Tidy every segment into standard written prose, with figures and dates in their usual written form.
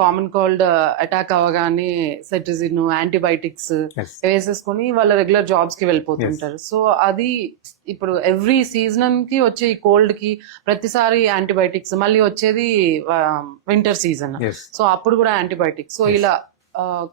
Common cold attack అవగానే cetirizine antibiotics వేసేసుకొని వాళ్ళ రెగ్యులర్ జాబ్స్ కి వెళ్ళిపోతుంటారు. సో అది ఇప్పుడు ఎవ్రీ సీజన్ కి వచ్చే ఈ కోల్డ్ కి ప్రతిసారి యాంటీబయాటిక్స్, మళ్ళీ వచ్చేది వింటర్ సీజన్, సో అప్పుడు కూడా యాంటీబయాటిక్స్. సో ఇలా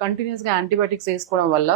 కంటిన్యూస్ గా యాంటీబయాటిక్స్ వేసుకోవడం వల్ల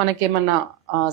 మనకేమన్నా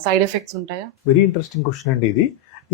సైడ్ ఎఫెక్ట్స్ ఉంటాయా? వెరీ ఇంట్రెస్టింగ్ క్వశ్చన్ అండి ఇది.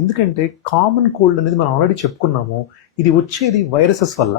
ఎందుకంటే కామన్ కోల్డ్ అనేది మనం ఆల్రెడీ చెప్పుకున్నాము, ఇది వచ్చేది వైరసెస్ వల్ల.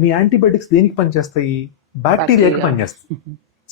మీ యాంటీబయాటిక్స్ దేనికి పనిచేస్తాయి? బ్యాక్టీరియాకి పనిచేస్తాయి.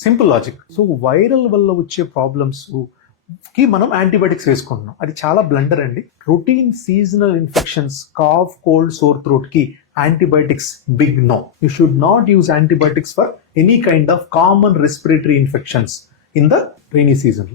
Simple logic. సో వైరల్ వల్ల వచ్చే ప్రాబ్లమ్స్ కి మనం యాంటీబయాటిక్స్ వేసుకుంటున్నాం, అది చాలా బ్లండర్ అండి. Routine seasonal infections, cough, cold, sore throat కి antibiotics big no. You should not use antibiotics for any kind of common respiratory infections in the rainy season.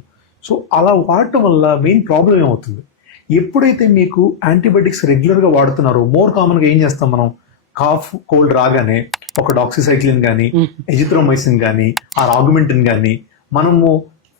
So అలా వాడటం వల్ల మెయిన్ ప్రాబ్లం ఏమవుతుంది, ఎప్పుడైతే మీకు యాంటీబయాటిక్స్ రెగ్యులర్ గా వాడుతున్నారో, more common గా ఏం చేస్తాం మనం, కాఫ్ కోల్డ్ రాగానే ఒక డాక్సిసైక్లిన్ కానీ, ఎజిథ్రోమైసిన్ కానీ, ఆ ఆగ్మెంటిన్ కానీ మనము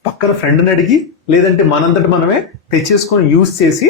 పక్కన ఫ్రెండ్ని అడిగి లేదంటే మనంతటి మనమే తెచ్చేసుకొని యూజ్ చేసి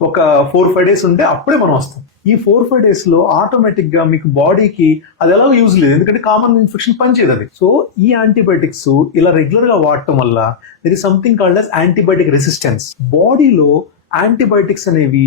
ఒక 4-5 days ఉంటే అప్పుడే మనం వస్తాం. ఈ 4-5 days లో ఆటోమేటిక్ గా మీకు బాడీకి అది ఎలా యూజ్ లేదు, ఎందుకంటే కామన్ ఇన్ఫెక్షన్ పనిచేయదు అది. సో ఈ యాంటీబయాటిక్స్ ఇలా రెగ్యులర్ గా వాడటం వల్ల there is something called as antibiotic resistance. బాడీలో యాంటీబయాటిక్స్ అనేవి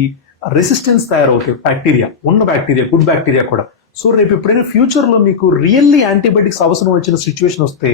రెసిస్టెన్స్ తయారవుతాయి, బ్యాక్టీరియా, ఉన్న బ్యాక్టీరియా, గుడ్ బ్యాక్టీరియా కూడా. సో రేపు ఎప్పుడైనా ఫ్యూచర్ లో మీకు రియల్లీ యాంటీబయాటిక్స్ అవసరం వచ్చిన సిచ్యువేషన్ వస్తే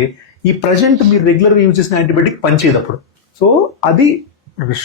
ఈ ప్రజెంట్ మీరు రెగ్యులర్ గా యూజ్ చేసిన యాంటీబయాటిక్ పనిచేయదు అప్పుడు. సో అది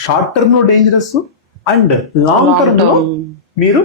షార్ట్ టర్మ్ లో డేంజరస్ అండ్ లాంగ్ టర్మ్ లో మీరు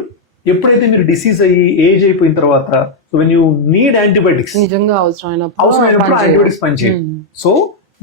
ఎప్పుడైతే మీరు డిసీజ్ అయ్యి ఏజ్ అయిపోయిన తర్వాత, so when you need antibiotics, అవసరమైనప్పుడు యాంటీబయాటిక్స్ పనిచేయదు. సో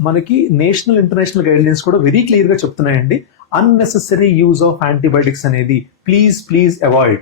మనకి నేషనల్ ఇంటర్నేషనల్ గైడ్ లైన్స్ కూడా వెరీ క్లియర్ గా చెప్తున్నాయండి, unnecessary use of antibiotics అనేది ప్లీజ్ అవాయిడ్.